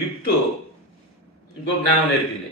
Lift ఇంకో జ్ఞానం నేర్పింది.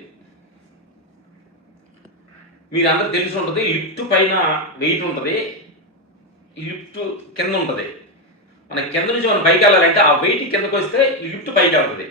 మీరు అందరూ తెలిసి ఉంటుంది, లిఫ్ట్ పైన వెయిట్ ఉంటుంది, ఈ లిఫ్ట్ కింద ఉంటుంది. మన కింద నుంచి మనం పైకి వెళ్ళాలంటే ఆ వెయిట్ కిందకు వస్తే ఈ లిఫ్ట్ పైకి వెళ్తుంది.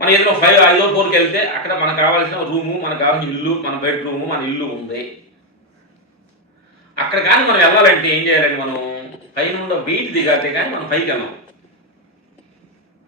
మనం ఏదైనా 5వ ఫ్లోర్కి వెళ్తే అక్కడ మనకు కావాల్సిన రూము, మనకు కావాల్సిన ఇల్లు, మన బెడ్రూము, మన ఇల్లు ఉంది. అక్కడ కానీ మనం వెళ్ళాలంటే ఏం చేయాలంటే మనం పైన ఉన్న వెయిట్ దిగాతే కానీ మనం పైకి వెళ్ళాం.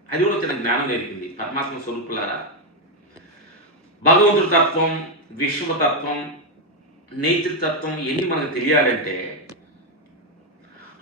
అది కూడా చిన్న జ్ఞానం నేర్పింది. పరమాత్మ స్వరూపులారా, భగవంతుడి తత్వం, విశ్వతత్వం, నేతృత్వం ఇవన్నీ మనకు తెలియాలంటే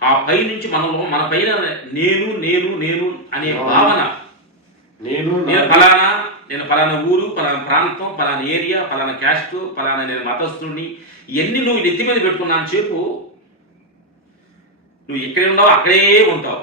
ఆ పై నుంచి మనలో మన పైన నేను నేను నేను అనే భావన, నేను పలానా ఊరు, పలానా ప్రాంతం, పలానా ఏరియా, పలానా క్యాస్ట్, పలానా నేను మతస్థుడిని, ఇవన్నీ నువ్వు నెత్తి మీద పెట్టుకున్నాను చెప్పు, నువ్వు ఎక్కడే ఉన్నావు అక్కడే ఉంటావు.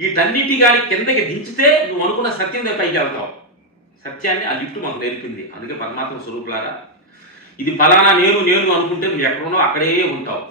వీటన్నిటి కానీ కిందకి దించితే నువ్వు అనుకున్న సత్యం పైకి వెళ్తావు. సత్యాన్ని ఆ లిఫ్ట్ మనకు నేర్పింది. అందుకే పరమాత్మ స్వరూపులారా, ఇది ఫలానా నేను నేను అనుకుంటే నువ్వు ఎక్కడున్నావు అక్కడే ఉంటావు.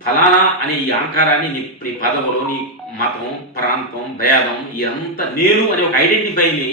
ఫలానా అనే ఈ అహంకారాన్ని నీ పదవులో, నీ మతం, ప్రాంతం, భేదం ఇదంతా నేను అనే ఒక ఐడెంటిఫైని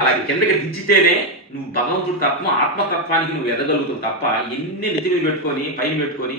అలా కిందకి దించితేనే నువ్వు భగవంతుడి తత్వం, ఆత్మతత్వానికి నువ్వు ఎదగలుగుతావు. తప్ప ఎన్ని నెత్తిని పెట్టుకొని పైన పెట్టుకొని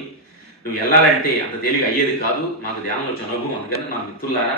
నువ్వు వెళ్ళాలంటే అంత తేలిక అయ్యేది కాదు. మాకు ధ్యానంలో వచ్చిన అనుభవం. అందుకని నా మిత్రులారా,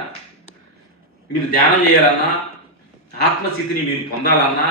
మీరు ధ్యానం చేయాలన్నా, ఆత్మస్థితిని మీరు పొందాలన్నా,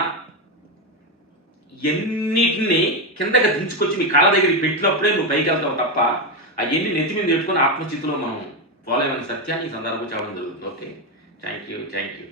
ఎన్నిటిని కిందకి దించుకొచ్చి మీ కాళ్ళ దగ్గరికి పెట్టినప్పుడే నువ్వు పైకి వెళ్తావు. తప్ప అవన్నీ నెత్తి మీద పెట్టుకొని ఆత్మస్థితిలో మనం పోలేమని సత్యాన్ని ఈ సందర్భంగా చెప్పడం జరుగుతుంది. Okay, thank you.